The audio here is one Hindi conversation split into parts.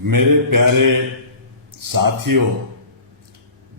मेरे प्यारे साथियों,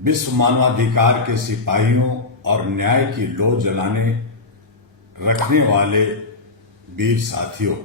विश्व मानवाधिकार के सिपाहियों और न्याय की लौ जलाने रखने वाले वीर साथियों,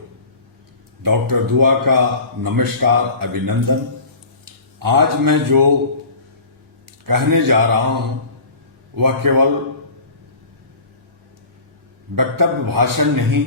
डॉक्टर दुआ का नमस्कार, अभिनंदन। आज मैं जो कहने जा रहा हूं वह केवल वक्तव्य भाषण नहीं,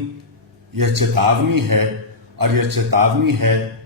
यह चेतावनी है। और यह चेतावनी है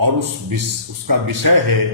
और उसका विषय है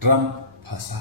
ट्रंप फंसा।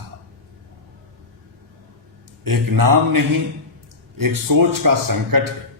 एक नाम नहीं, एक सोच का संकट है।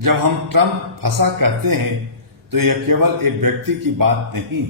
जब हम ट्रंप फंसा कहते हैं तो यह केवल एक व्यक्ति की बात नहीं,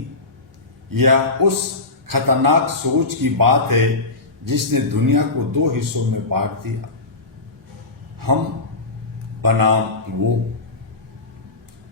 यह उस खतरनाक सोच की बात है जिसने दुनिया को दो हिस्सों में बांट दिया, हम बनाम वो,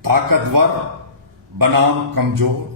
ताकतवर बनाम कमजोर,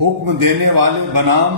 हुक्म देने वाले बनाम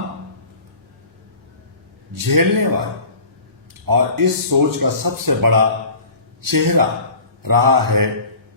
झेलने वाले। और इस सोच का सबसे बड़ा चेहरा रहा है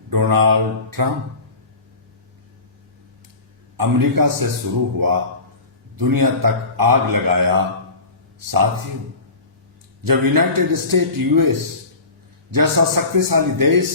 डोनाल्ड ट्रंप। अमेरिका से शुरू हुआ, दुनिया तक आग लगाया। साथियों, जब यूनाइटेड स्टेट यूएस जैसा शक्तिशाली देश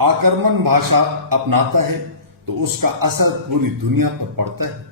आक्रमण भाषा अपनाता है तो उसका असर पूरी दुनिया पर पड़ता है।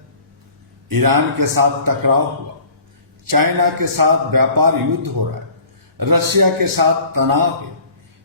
ईरान के साथ टकराव हुआ, चाइना के साथ व्यापार युद्ध हो रहा है, रशिया के साथ तनाव है,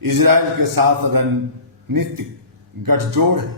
इजराइल के साथ रणनीतिक गठजोड़ है।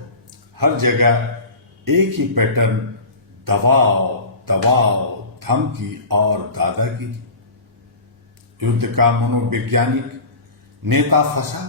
हर जगह एक ही पैटर्न, दबाव दबाव, धमकी और दादागिरी। युद्ध का मनोवैज्ञानिक, नेता फंसा,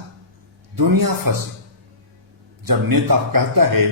दुनिया फंसी। जब नेता कहता है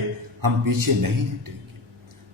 हम पीछे नहीं हटेंगे,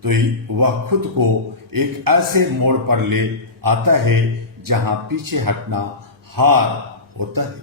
तो वह खुद को एक ऐसे मोड़ पर ले आता है जहां पीछे हटना हार होता है,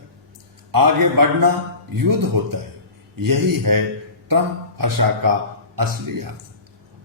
आगे बढ़ना युद्ध होता है। यही है ट्रंप फंसा का असली अर्थ।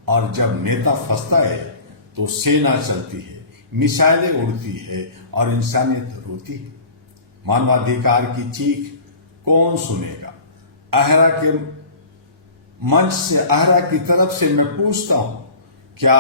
और जब नेता फंसता है तो सेना चलती है, मिसाइलें उड़ती है और इंसानियत रोती है। मानवाधिकार की चीख कौन सुनेगा? अहरा के मंच से, अहरा की तरफ से मैं पूछता हूं, क्या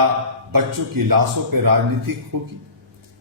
बच्चों की लाशों पर राजनीति होगी?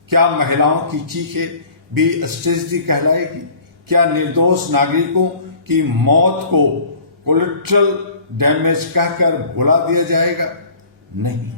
क्या महिलाओं की चीखें भी स्ट्रेटजी कहलाएगी? क्या निर्दोष नागरिकों की मौत को कोलेट्रल डैमेज कहकर भुला दिया जाएगा? नहीं,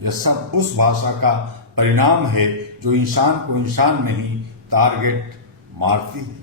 यह सब उस भाषा का परिणाम है जो इंसान को इंसान नहीं टारगेट मारती है।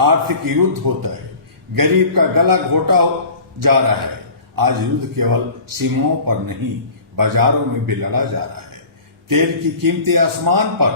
आर्थिक युद्ध होता है, गरीब का गला घोटा जा रहा है। आज युद्ध केवल सीमाओं पर नहीं, बाजारों में भी लड़ा जा रहा है। तेल की कीमतें आसमान पर,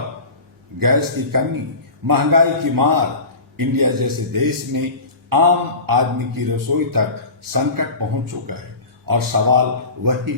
गैस की कमी, महंगाई की मार। इंडिया जैसे देश में आम आदमी की रसोई तक संकट पहुंच चुका है। और सवाल वही,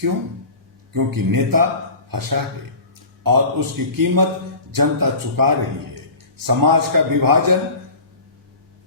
क्यों? क्योंकि नेता फंसा है और उसकी कीमत जनता चुका रही है। समाज का विभाजन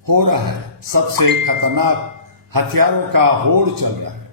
हो रहा है, सबसे खतरनाक हथियारों का होड़ चल रहा है।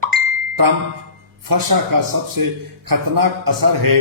ट्रंप फंसा का सबसे खतरनाक असर है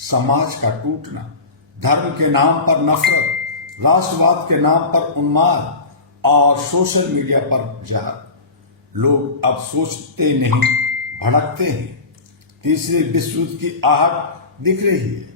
समाज का टूटना, धर्म के नाम पर नफरत, राष्ट्रवाद के नाम पर उन्माद और सोशल मीडिया पर जहर। लोग अब सोचते नहीं, भड़कते हैं। तीसरे विश्व युद्ध की आहट दिख रही है।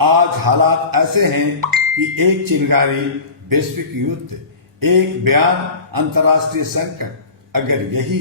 आज हालात ऐसे हैं कि एक चिंगारी वैश्विक युद्ध, एक बयान अंतर्राष्ट्रीय संकट। अगर यही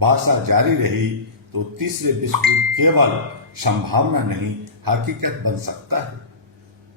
भाषा जारी रही तो तीसरे विश्व युद्ध केवल संभावना नहीं, हकीकत बन सकता है।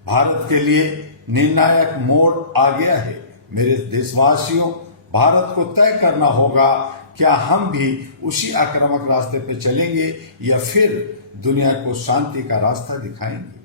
भारत के लिए निर्णायक मोड़ आ गया है। मेरे देशवासियों, भारत को तय करना होगा, क्या हम भी उसी आक्रामक रास्ते पर चलेंगे या फिर दुनिया को शांति का रास्ता दिखाएंगे?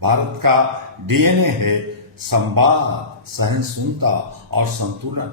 भारत का डीएनए है संवाद, सहिष्णुता और संतुलन।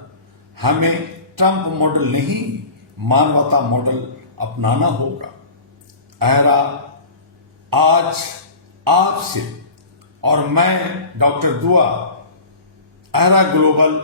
हमें ट्रंप मॉडल नहीं, मानवता मॉडल अपनाना होगा। अहरा आज आपसे और मैं डॉक्टर दुआ, अहरा global,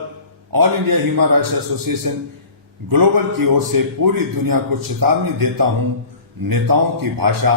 all India human rights association global की ओर से पूरी दुनिया को चेतावनी देता हूं, नेताओं की भाषा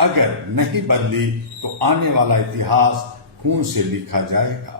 अगर नहीं बदली तो आने वाला इतिहास खून से लिखा जाएगा।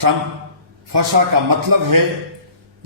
ट्रंप फंसा का मतलब है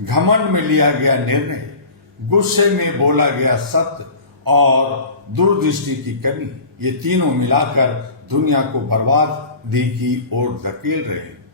घमंड में लिया गया निर्णय, गुस्से में बोला गया सत्य और दूरदृष्टि की कमी, ये तीनों मिलाकर दुनिया को बर्बादी की ओर धकेल रहे हैं।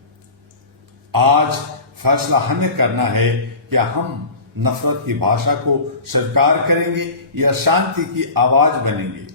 आज फैसला हमें करना है, क्या हम नफरत की भाषा को स्वीकार करेंगे या शांति की आवाज बनेंगे।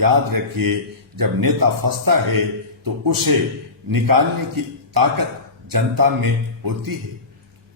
याद रखिए, जब नेता फंसता है तो उसे निकालने की ताकत जनता में होती है।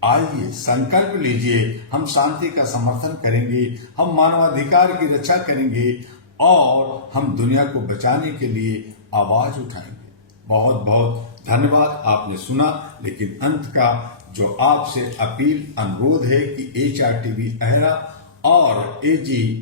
आइए संकल्प लीजिए, हम शांति का समर्थन करेंगे, हम मानवाधिकार की रक्षा करेंगे और हम दुनिया को बचाने के लिए आवाज उठाएंगे। बहुत बहुत धन्यवाद, आपने सुना। लेकिन अंत का जो आपसे अपील अनुरोध है कि HRTV अहरा और AG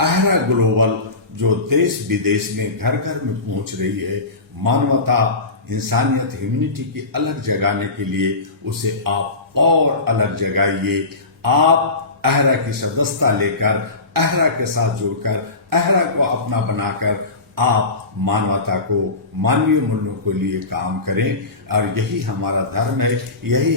अहरा ग्लोबल जो देश विदेश में घर घर में पहुंच रही है, मानवता, इंसानियत, ह्यूमैनिटी की अलग जगाने के लिए उसे आप और अलग जगाइए। आप अहरा की सदस्यता लेकर, अहरा के साथ जुड़कर, अहरा को अपना बनाकर आप मानवता को, मानवीय मूल्यों के लिए काम करें। और यही हमारा धर्म है, यही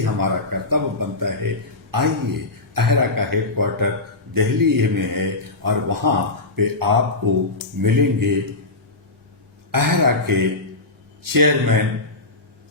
हमारा कर्तव्य बनता है। आइए, अहरा का हेडक्वार्टर दिल्ली में है और वहां पे आपको मिलेंगे अहरा के चेयरमैन,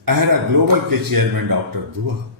अहरा ग्लोबल के चेयरमैन डॉक्टर दुआ।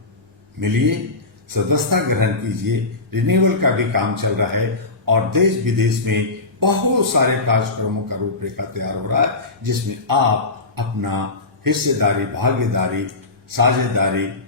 मिलिए, सदस्यता ग्रहण कीजिए। रिन्यूअल का भी काम चल रहा है और देश विदेश में बहुत सारे कार्यक्रमों का रूपरेखा तैयार हो रहा है, जिसमें आप अपना हिस्सेदारी, भागीदारी, साझेदारी,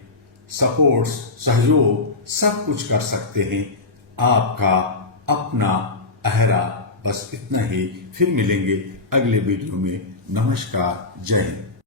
सपोर्ट, सहयोग सब कुछ कर सकते हैं। आपका अपना अहरा। बस इतना ही, फिर मिलेंगे अगले वीडियो में। नमस्कार, जय हिंद।